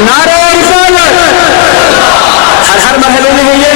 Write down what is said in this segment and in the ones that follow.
नारे रिसालत हर हर महलों में है ये।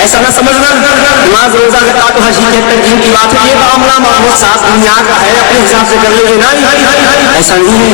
ऐसा ना समझना नमाज रोजा ज़कात हज की बात है, ये मामला महमूद साहब दुनिया का है, अपने हिसाब से कर लेंगे। नहीं, ऐसा नहीं है।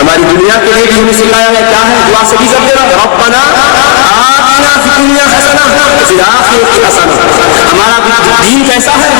हमारी दुनिया के लिए भी हमें सिखाया है क्या है, दुआ से भी कर देना, रब्बना आतिना फी दुनिया हसना व फिल आखिरति हसना। हमारा दीन कैसा है?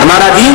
हमारा दीन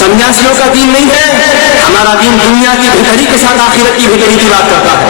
सन्यासियों का दीन नहीं है, हमारा दीन दुनिया की बेहतरी के साथ आखिरत की बेहतरी की बात करता है।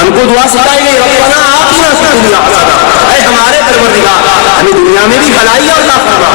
हमको दुआ सिखाई गई, रब्बना आतिना फी दुनिया हसना, ऐ हमारे परवरदिगार हमें दुनिया में भी भलाई अता फरमा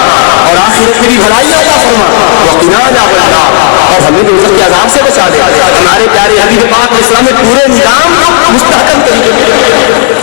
और आखिरत में भी भलाई अता फरमा, वक़िना अज़ाबन नार, और हमें दोज़ख के अज़ाब से बचा दे। हमारे प्यारे हबीब पाक इस्लाम में पूरे निज़ाम मुस्तहकम तरीके से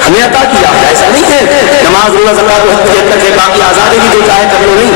हमें अता किया है। ऐसा नहीं है नमाज रोज़ा ज़कात हज तक है, बाकी आज़ादी की जो चाहे कर लो, नहीं।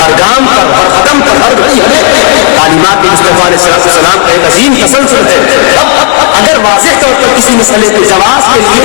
हर गाम पर, हर कदम पर, हर घड़ी हमें तालीमात मुस्तफ़ा अलैहिस्सलाम का एक अजीम तसलसल है। अगर वाज़ेह तौर पर किसी मसले के जवाब के लिए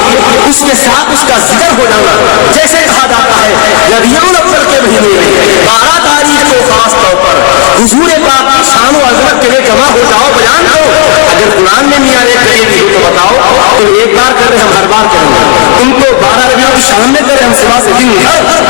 उसके साथ उसका जिक्र हो जाना, जैसे कहा जाता है रबीउल अव्वल के महीने में 12 तारीख को खास तौर पर हुजूर पाक की शान और अज़मत के लिए जमा हो जाओ, बयान करो। अगर कुरान में मियां एक कहे भी तो बताओ, तो एक बार कर रहे हम हर बार करेंगे। उनको 12 रबीउल की शान में करें, हम सुबह से दिन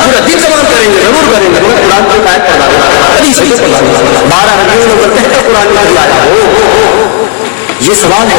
पूरा दिन जमा करेंगे, जरूर करेंगे। कुरान की आयत पढ़ा 12 रबीउल अव्वल कहते कुरान में दिया जाए, ये सवाल है।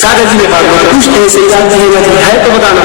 सागर जी ने कहा कुछ ऐसे जानते हैं है तो बताना,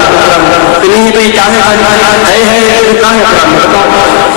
नहीं तो ये क्या है, तो क्या है कुरान में बताओ।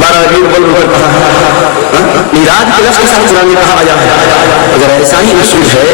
12 रबीउल अव्वल कहा है, मिराज के लफ्ज़ के साथ कुरान में कहा आया है। अगर ऐसा ही उसूल है,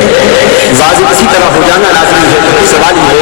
वाज़िब इसी तरह हो जाना लाज़मी है, तो सवाल ही है।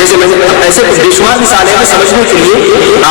जैसे मैंने ऐसे बेशुमार मिसालें हैं, समझने के लिए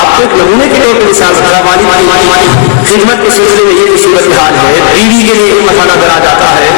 आपको एक नमूने के तौर पर मिसाल रखा। वाली खिदमत के सिलसिले में ये सूरत हाल है, बीवी के लिए मसाला करा जाता है,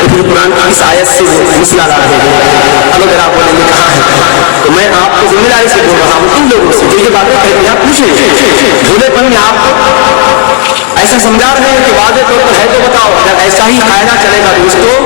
तो फिर कुरान की इस आयत से मसला ला रहे हैं। अब अगर आप बोलेंगे कहाँ है, तो मैं आपको जिम्मेदारी से बोल रहा हूँ, उन लोगों से जो ये बातें कहते हैं, आप पूछें भोलेपन में आपको ऐसा समझा रहे हैं कि वादे तौर पर है तो बताओ। अगर ऐसा ही कायदा चलेगा दोस्तों,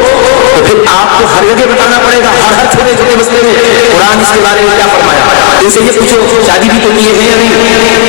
तो फिर आपको हर जगह बताना पड़ेगा, हर छोटे छोटे मसले में कुरान इसके बारे में क्या फरमाया। इनसे ये पूछो शादी भी तो किए हैं या नहीं?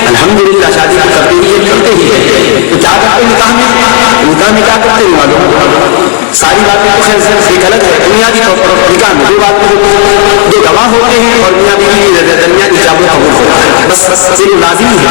अल्हम्दुलिल्लाह शादी तो करते ही है, करते ही है। तो क्या करते निकाह में क्या करते हैं मालूम? सारी बातें तो खैर ये गलत है। बुनियादी तौर पर निकाह में दो बातें होती हैं, दो गवाह होते हैं और मियां बीवी के दरमियान इजाब व कबूल होता है, बस ये लाज़िमी है।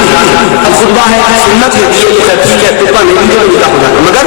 अब खुतबा है, सुन्नत है, ये तो ठीक है, खुतबा नहीं भी तो निकाह हो जाता, मगर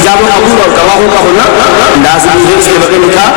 इजाब व कबूल और गवाहों का होना लाज़िमी है, इसके बगैर निकाह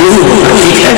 नहीं होता। ठीक है,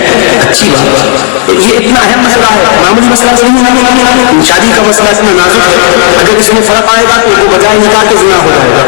अच्छी बात है। तो ये इतना अहम मसला है, मामूली मसला नहीं है। शादी का मसला इतना नाजुक है, अगर इसमें फर्क आएगा तो वो बजाय निकाह के ज़िना हो जाएगा।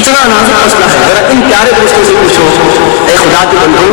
इतना नाजुक मसला है। अगर इन प्यारे दोस्तों से पूछो, ए खुदा के बंदो,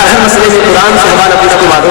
हर मसले में कुरान से हवाला पूछा तो बात,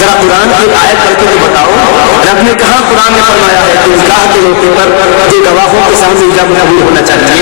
जरा कुरान की आयत करके तो बताओ, रब ने कहा कुरान में फरमाया है कि निकाह के मौके पर जो गवाहों के सामने इजाब कबूल होना चाहिए।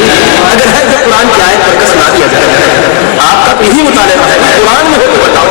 अगर है तो कुरान की आयत पर सुना दिया जाए। आपका तो यही मुतालिबा है, कुरान में हो तो बताओ।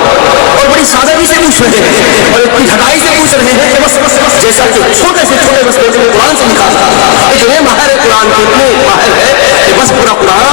और बड़ी सादगी से पूछ रहे हैं और इतनी ढकाई से पूछ रहे हैं कि बस जैसा कि छोटे से छोटे मसले को कुरान से निकालता है। इतने माहिर है कुरान के, इतने माहिर है कि बस पूरा कुरान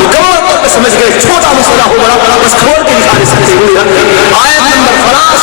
मुकम्मल तौर पर समझ गए। छोटा मसला हो बड़ा बड़ा बस खोल के निकाल सकते हैं। आयत नंबर फलास,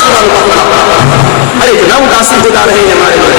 अरे इतना मुतासिर हो जा रहे हैं हमारे लोग,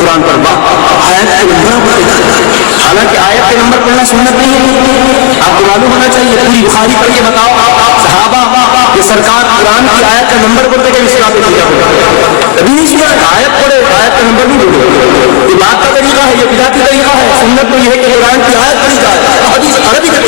कुरान पर आयत के नंबर, हालांकि आयत के नंबर पढ़ना सुन्नत नहीं है। आपको मालूम होना चाहिए, पूरी बुखारी पढ़ के बताओ सहाबा ये सरकार कुरान की आयत का नंबर बोलते के विश्वास किया होगा, कभी नहीं सुना। आयत पढ़े, आयत का नंबर नहीं बोले, ये बात का तरीका है, ये बिदाती तरीका है। सुन्नत तो ये है कि कुरान की आयत पढ़ी जाए, हदीस अरबी में।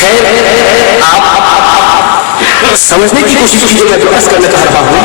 खैर आप समझने की कोशिश कीजिएगा, जो अर्ज करना चाह रहा हूँ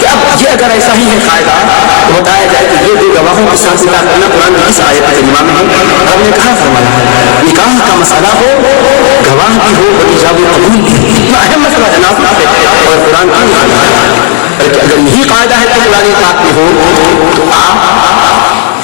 कि अब ये अगर ऐसा ही है कायदा, तो बताया जाए कि ये दो गवाहों के साथ निकाह करना कुरान की इस आयत करीमा में है। हमने कहा फरमाया है निकाह का मसला हो, गवाह भी हो और इजाब कबूल भी, इतना अहम मसला है नाज़िल है और कुरान का निकाल है। अगर यही कायदा है कि कुरान पाक में हो, तो आप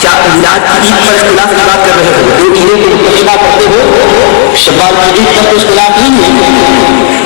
क्या मिलाद की ईद पर इख्तिलाफ की बात कर रहे हो? दो ईदें को मुतक़िबा करते हो, शव्वाल की ईद पर तो इख्तिलाफ नहीं है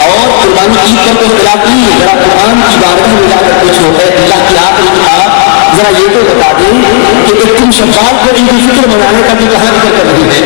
और कुर्बानी की ईद पर तो इख्तिलाफ नहीं है। जरा कुरान की बारगाह में जाकर पूछो, अल्लाह की आखिरी किताब जरा ये तो बता दें कि एक तुम शव्वाल को ईद उल फित्र मनाने का भी कहाँ जिक्र कर रही है,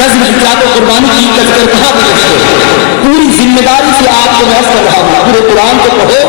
10 ज़िलहिज्जा को कुर्बानी की ईद का जिक्र कहाँ पर है? पूरी जिम्मेदारी से आपको बहस कर रहा हूँ, पूरे कुरान को पढ़ो,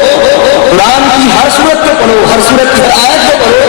कुरान की हर सूरत को पढ़ो, हर सूरत की हर आयत को पढ़ो,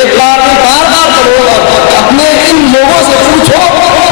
एक बार में बार बार पढ़ो और अपने इन लोगों से पूछो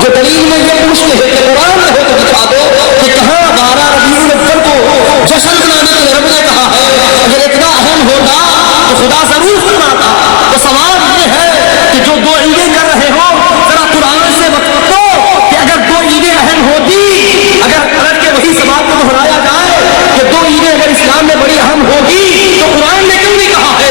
जो दलील में ये पूछते हैं कि कुरान में हो तो दिखा दो कि कहाँ 12 रबीउल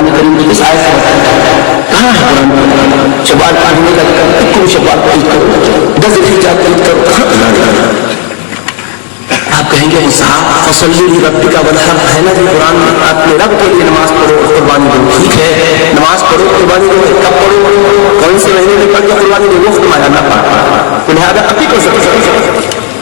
قرآن کریم کی کس آیت سے بتایا؟ کہاں ہے قرآن کریم؟ شوال پڑھنے کا تم شوال کو عید کرو، 10 ذوالحجہ کو عید کرو، کہاں قرآن کریم؟ آپ کہیں گے صاحب فصلی لربک وانحر ہے نا جی قرآن میں، اپنے رب کے لیے نماز پڑھو اور قربانی دو. ٹھیک ہے نماز پڑھو قربانی دو، کب پڑھو؟ کون سے مہینے میں پڑھ کے قربانی دو؟ وقت میں جانا پڑا تو لہٰذا ابھی کر سکتے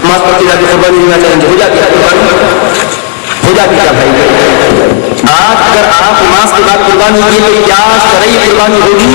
نماز پڑھتے جاتے قربانی دینا چاہیں، ہو جاتی ہے قربانی، ہو جاتی کیا بھائی؟ آج اگر آپ نماز کے بعد قربانی کی تو کیا شرعی قربانی ہوگی؟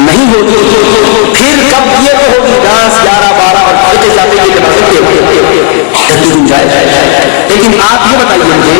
نہیں ہوگی. پھر کب یہ تو ہوگی 10 11 12 اور چھوٹے جاتے لیکن آپ یہ بتائیے مجھے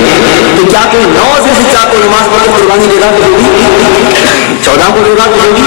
کہ کیا کوئی 9 ذوالحجہ کو نماز پڑھ کے قربانی دے گا تو ہوگی، 14 کو دے گا تو ہوگی؟